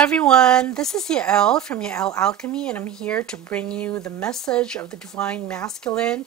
everyone, this is Yael from Yael Alchemy, and I'm here to bring you the message of the Divine Masculine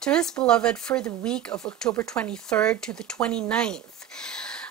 to his beloved for the week of October 23rd to the 29th.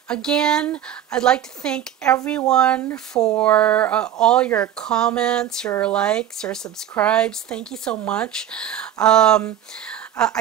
Again, I'd like to thank everyone for all your comments, your likes, your subscribes. Thank you so much. I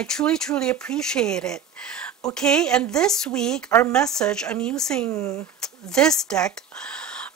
truly appreciate it. Okay, and this week, our message, I'm using this deck.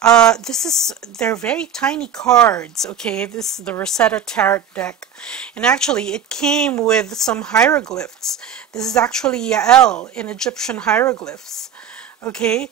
They're very tiny cards, okay? This is the Rosetta Tarot deck. And actually, it came with some hieroglyphs. This is actually Yael in Egyptian hieroglyphs, okay?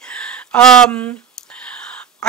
I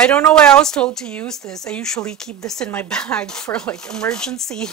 don't know why I was told to use this. I usually keep this in my bag for like emergency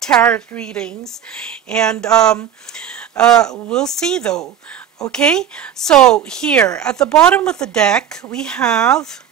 tarot readings. And we'll see though, okay? So here, at the bottom of the deck, we have...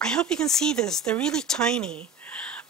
I hope you can see this. They're really tiny.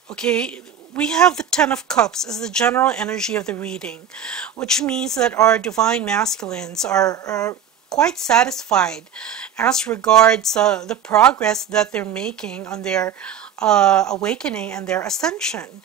Okay, we have the Ten of Cups as the general energy of the reading, which means that our divine masculines are quite satisfied as regards the progress that they're making on their awakening and their ascension.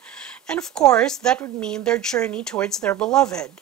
And of course, that would mean their journey towards their beloved.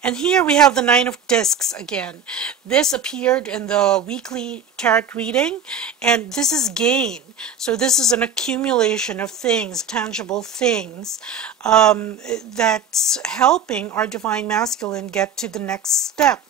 And here we have the Nine of Discs again. This appeared in the weekly tarot reading, and this is gain. So this is an accumulation of things, tangible things, that's helping our divine masculine get to the next step.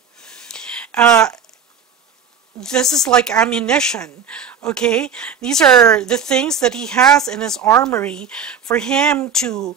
This is like ammunition, okay? These are the things that he has in his armory for him to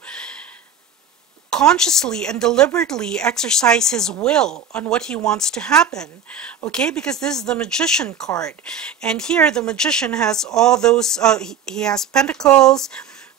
consciously and deliberately exercise his will on what he wants to happen, okay? Because this is the Magician card, and here the Magician has all those, he has pentacles,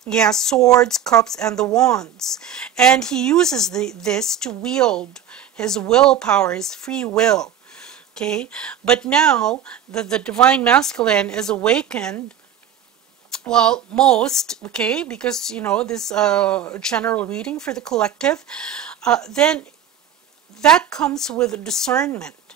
he has swords, cups, and the wands, and he uses this to wield his willpower, his free will, okay? But now that the divine masculine is awakened, well, most, okay, because, you know, this general reading for the collective, then that comes with discernment,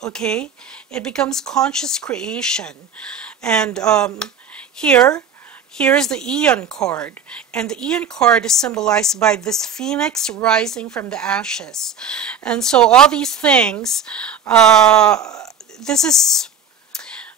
okay? It becomes conscious creation. And here's the Eon card. And the Eon card is symbolized by this phoenix rising from the ashes. And so all these things, this is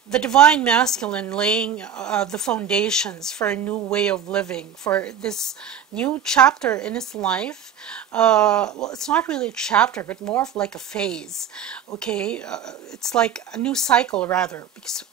the divine masculine laying the foundations for a new way of living, for this new chapter in his life. Well, it's not really a chapter, but more of like a phase, okay? It's like a new cycle, rather, because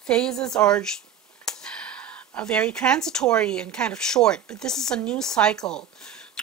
phases are very transitory and kind of short, but this is a new cycle.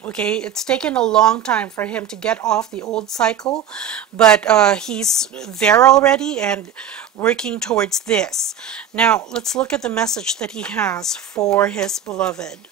Okay, it's taken a long time for him to get off the old cycle, but he's there already and working towards this. Now, let's look at the message that he has for his beloved.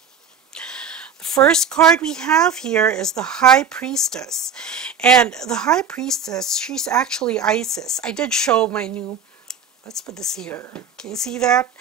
The first card we have here is the High Priestess. And the High Priestess, she's actually Isis. I did show my new... Let's put this here. Can you see that?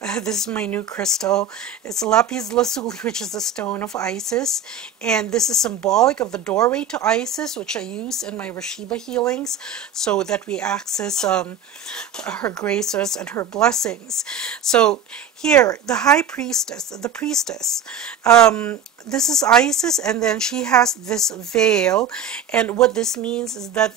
This is my new crystal. It's lapis lazuli, which is the stone of Isis. And this is symbolic of the doorway to Isis, which I use in my RASHEEBA healings so that we access her graces and her blessings. So here, the High Priestess, the Priestess. This is Isis, and then she has this veil. And what this means is that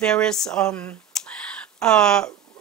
there is...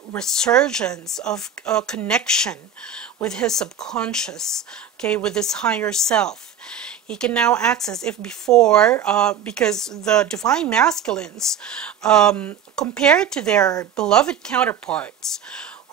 resurgence of connection with his subconscious, okay, with his higher self. He can now access, if before, because the divine masculines, compared to their beloved counterparts,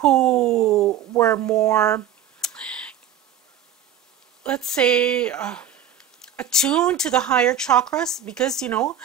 who were more, let's say, attuned to the higher chakras, because, you know,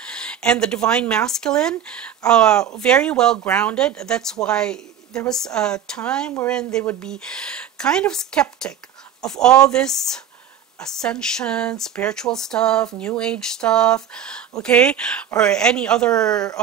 and the divine masculine, very well grounded. That's why there was a time wherein they would be kind of skeptic of all this ascension, spiritual stuff, new age stuff, okay, or any other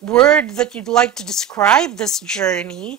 word that you'd like to describe this journey,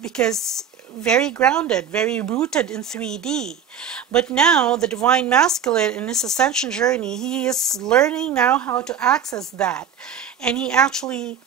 because very grounded, very rooted in 3D. But now the divine masculine in his ascension journey, he is learning now how to access that, and he actually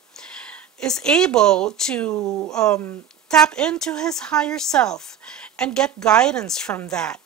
is able to tap into his higher self and get guidance from that.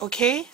Okay?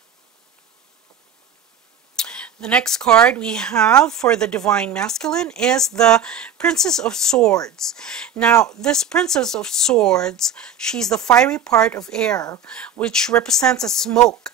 The next card we have for the Divine Masculine is the Princess of Swords. Now, this Princess of Swords, she's the fiery part of air, which represents a smoke.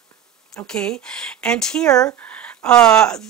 Okay? And here, the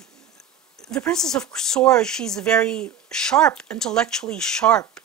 Princess of Swords, she's very sharp, intellectually sharp.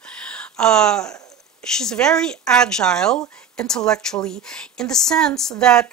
She's very agile intellectually, in the sense that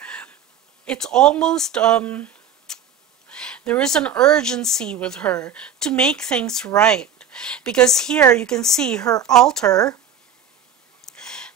it's almost... there is an urgency with her to make things right. Because here you can see her altar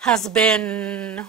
has been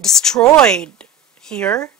destroyed here.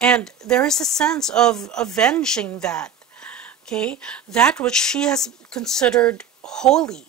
And there is a sense of avenging that. Okay? That which she has considered holy.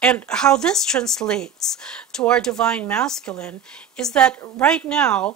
And how this translates to our Divine Masculine is that right now,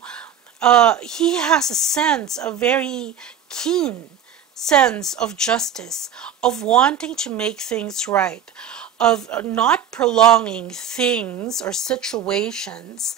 he has a sense, a very keen sense of justice, of wanting to make things right, of not prolonging things or situations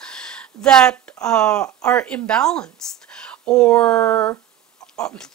that are imbalanced, or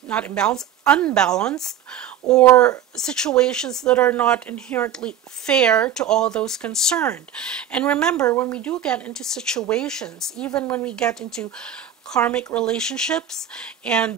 not imbalanced, unbalanced, or situations that are not inherently fair to all those concerned. And remember, when we do get into situations, even when we get into karmic relationships, and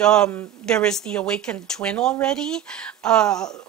there is the awakened twin already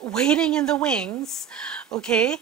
waiting in the wings, okay,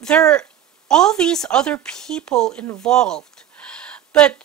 there are all these other people involved. But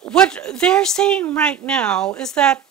what they're saying right now is that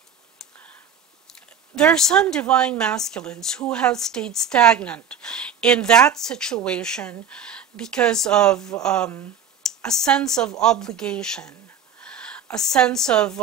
there are some Divine Masculines who have stayed stagnant in that situation because of a sense of obligation, a sense of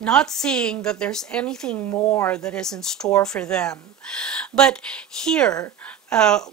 not seeing that there's anything more that is in store for them. But here,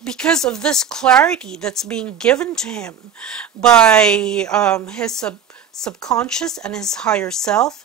because of this clarity that's being given to him by his subconscious and his higher self,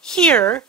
here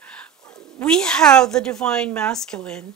we have the Divine Masculine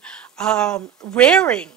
raring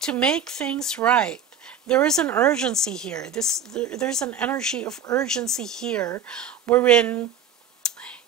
to make things right. There is an urgency here. There's an energy of urgency here wherein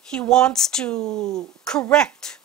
he wants to correct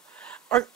or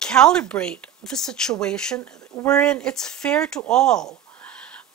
calibrate the situation wherein it's fair to all.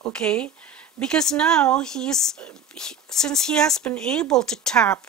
Okay? Because now since he has been able to tap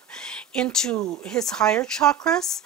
into his higher chakras,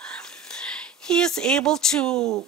he is able to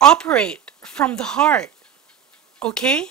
operate from the heart. Okay?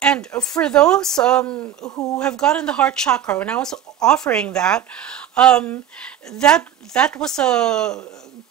And for those who have gotten the heart chakra, when I was offering that, that was a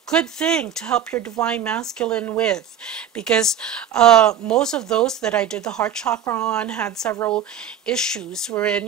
good thing to help your Divine Masculine with, because most of those that I did the heart chakra on had several issues wherein,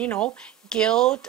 guilt,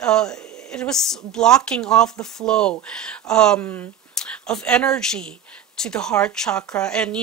it was blocking off the flow of energy to the heart chakra, and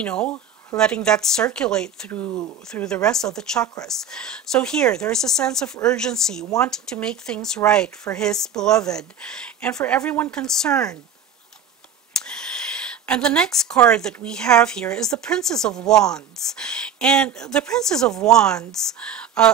letting that circulate through the rest of the chakras. So here, there's a sense of urgency, wanting to make things right for his beloved and for everyone concerned. And the next card that we have here is the Princess of Wands. And the Princess of Wands,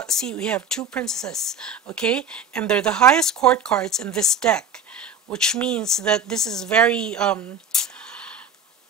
see, we have two princesses, okay? And they're the highest court cards in this deck, which means that this is very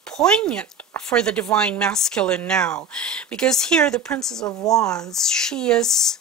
poignant for the Divine Masculine now, because here the Princess of Wands, she is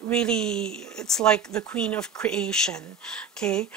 really, it's like the Queen of Creation. Okay,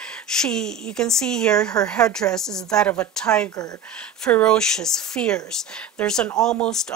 you can see here her headdress is that of a tiger, ferocious, fierce. There's an almost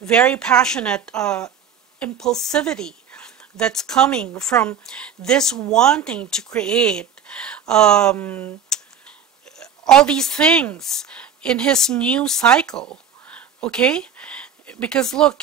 very passionate impulsivity that's coming from this wanting to create all these things in his new cycle. Okay, because look,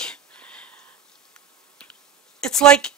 it's like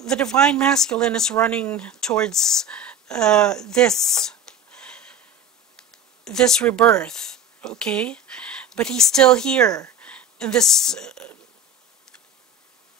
the Divine Masculine is running towards this rebirth, okay, but he's still here in this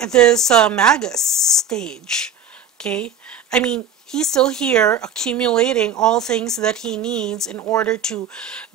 Magus stage. Okay, I mean, he's still here accumulating all things that he needs in order to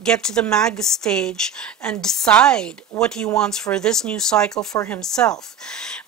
get to the Magus stage and decide what he wants for this new cycle for himself.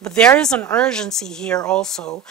But there is an urgency here also.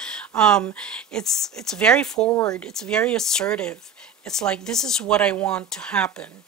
It's very forward, it's very assertive. It's like, this is what I want to happen.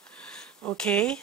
Okay?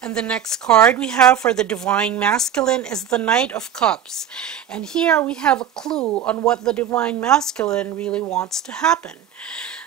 And the next card we have for the Divine Masculine is the Knight of Cups. And here we have a clue on what the Divine Masculine really wants to happen.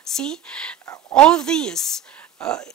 See, all of these,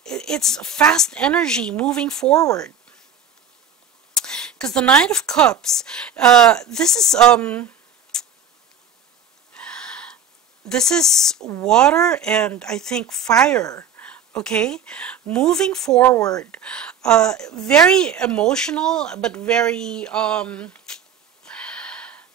it's fast energy moving forward. Because the Knight of Cups, this is water and I think fire. Okay, moving forward, very emotional, but very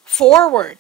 forward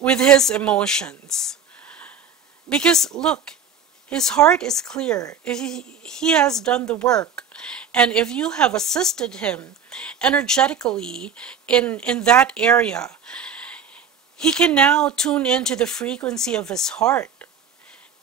with his emotions. Because look, his heart is clear. He has done the work, and if you have assisted him energetically in that area, he can now tune into the frequency of his heart.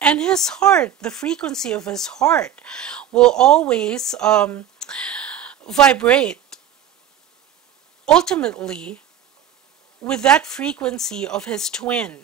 And his heart, the frequency of his heart, will always vibrate ultimately with that frequency of his twin.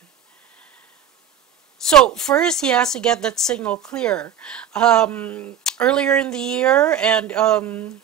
So first he has to get that signal clear. Earlier in the year and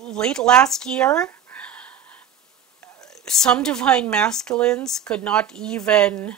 late last year, some Divine Masculines could not even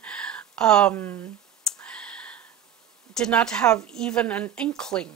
did not have even an inkling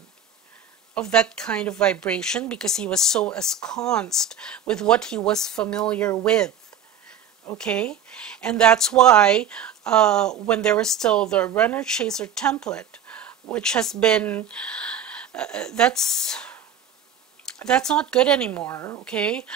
of that kind of vibration because he was so ensconced with what he was familiar with. Okay? And that's why when there was still the Runner Chaser template, which has been, that's not good anymore, okay?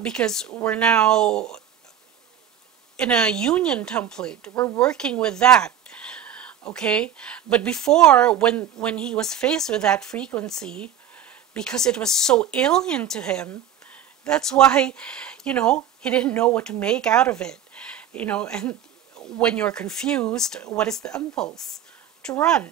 Because we're now in a union template. We're working with that. Okay, but before, when he was faced with that frequency, because it was so alien to him, that's why, you know, he didn't know what to make out of it. You know, and when you're confused, what is the impulse? To run.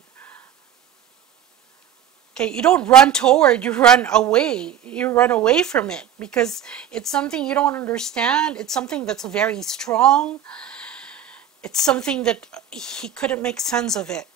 Okay, you don't run toward, you run away. You run away from it because it's something you don't understand. It's something that's very strong. It's something that he couldn't make sense of it.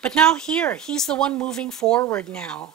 But now here, he's the one moving forward now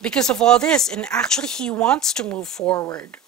because of all this, and actually he wants to move forward.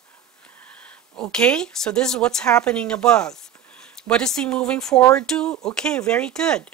Okay, so this is what's happening above. What is he moving forward to? Okay, very good.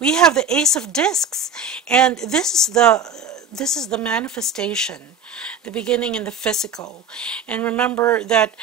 We have the Ace of Discs, and this is the manifestation, the beginning in the physical. And remember that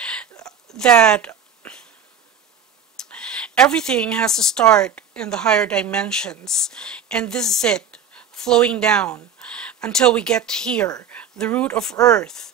everything has to start in the higher dimensions, and this is it, flowing down until we get here, the root of earth,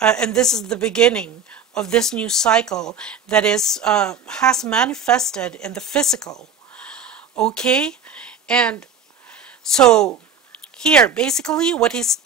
and this is the beginning of this new cycle that is has manifested in the physical. Okay, and so here basically what he's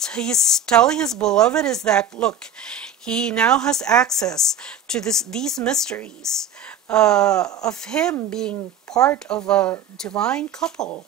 telling his beloved is that, look, he now has access to these mysteries of him being part of a divine couple.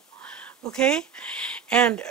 Okay, and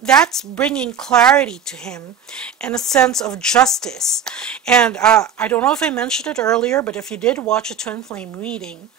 that's bringing clarity to him and a sense of justice. And I don't know if I mentioned it earlier, but if you did watch a twin flame reading,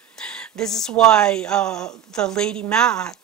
this is why the Lady Maat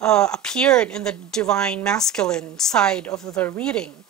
appeared in the Divine Masculine side of the reading.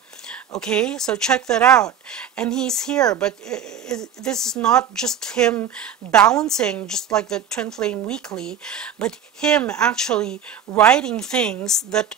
Okay, so check that out. And he's here, but this is not just him balancing, just like the Twin Flame Weekly, but him actually writing things that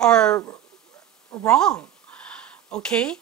are wrong. Okay,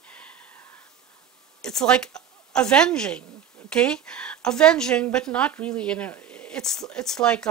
it's like avenging. Okay, avenging, but not really in a. It's like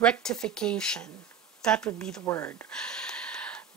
rectification. That would be the word.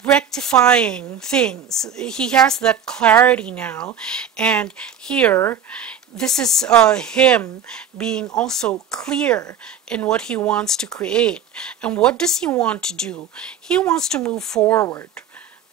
Rectifying things. He has that clarity now, and here this is him being also clear in what he wants to create. And what does he want to do? He wants to move forward,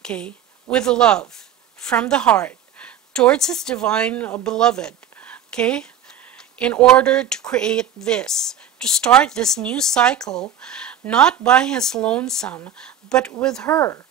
okay, with love from the heart towards his divine beloved, okay, in order to create this to start this new cycle, not by his lonesome, but with her.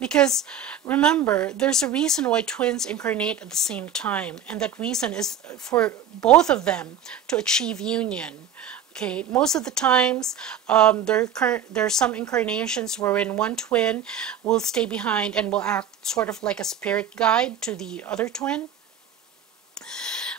Because remember, there's a reason why twins incarnate at the same time, and that reason is for both of them to achieve union. Okay, most of the times there are some incarnations wherein one twin will stay behind and will act sort of like a spirit guide to the other twin.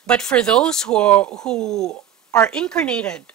But for those who are incarnated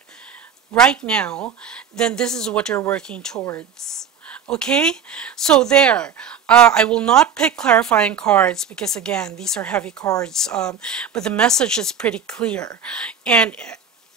right now, then this is what you're working towards. Okay, so there, I will not pick clarifying cards because again, these are heavy cards, but the message is pretty clear. And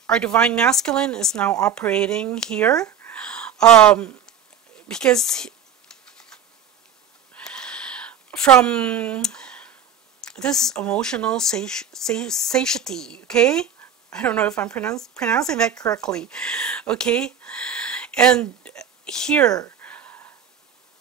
our Divine Masculine is now operating here, because from this emotional satiety, okay? I don't know if I'm pronouncing that correctly, okay? And here,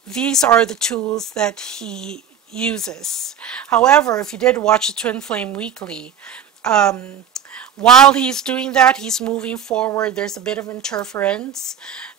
these are the tools that he uses. However, if you did watch the Twin Flame Weekly, while he's doing that, he's moving forward. There's a bit of interference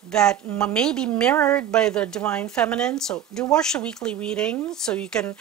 that may be mirrored by the Divine Feminine. So do watch the weekly reading so you can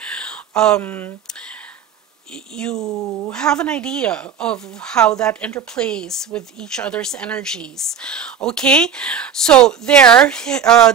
you have an idea of how that interplays with each other's energies. Okay, so there,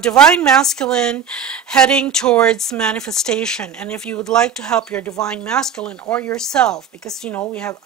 Divine Masculine heading towards manifestation. And if you would like to help your Divine Masculine or yourself, because you know we have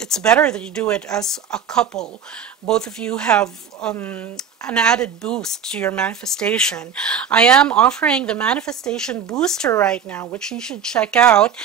it's better that you do it as a couple. Both of you have an added boost to your manifestation. I am offering the Manifestation Booster right now, which you should check out.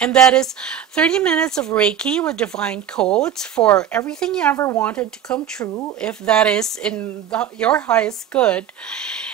And that is 30 minutes of Reiki with divine codes for everything you ever wanted to come true, if that is in your highest good.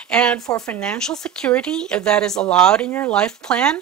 And for financial security, if that is allowed in your life plan.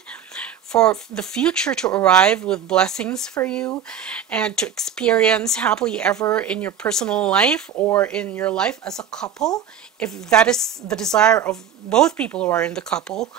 For the future to arrive with blessings for you and to experience happily ever in your personal life or in your life as a couple, if that is the desire of both people who are in the couple,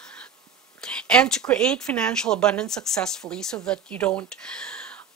and to create financial abundance successfully so that you don't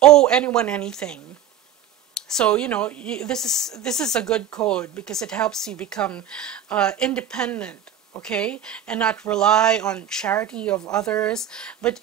owe anyone anything. So, you know, this is a good code because it helps you become independent. Okay, and not rely on charity of others, but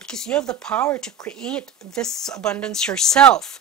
because you have the power to create this abundance yourself.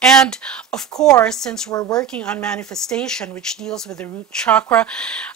And of course, since we're working on manifestation, which deals with the root chakra,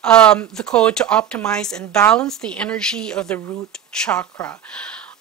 the code to optimize and balance the energy of the root chakra.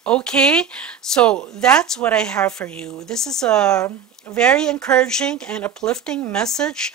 Okay, so that's what I have for you. This is a very encouraging and uplifting message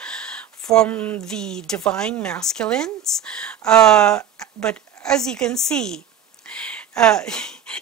from the Divine Masculines, but as you can see,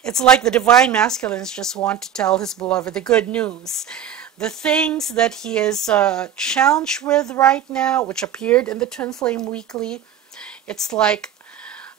it's like the Divine Masculines just want to tell his beloved the good news. The things that he is challenged with right now, which appeared in the Twin Flame Weekly, it's like,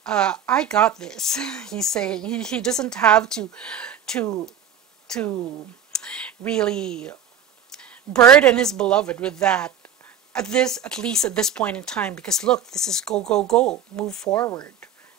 I got this, he's saying. He doesn't have to really burden his beloved with that. At least at this point in time, because look, this is go, go, go, move forward,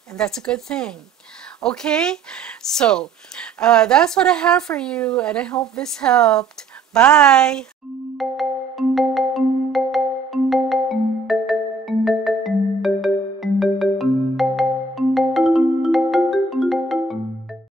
and that's a good thing. Okay, so that's what I have for you, and I hope this helped. Bye.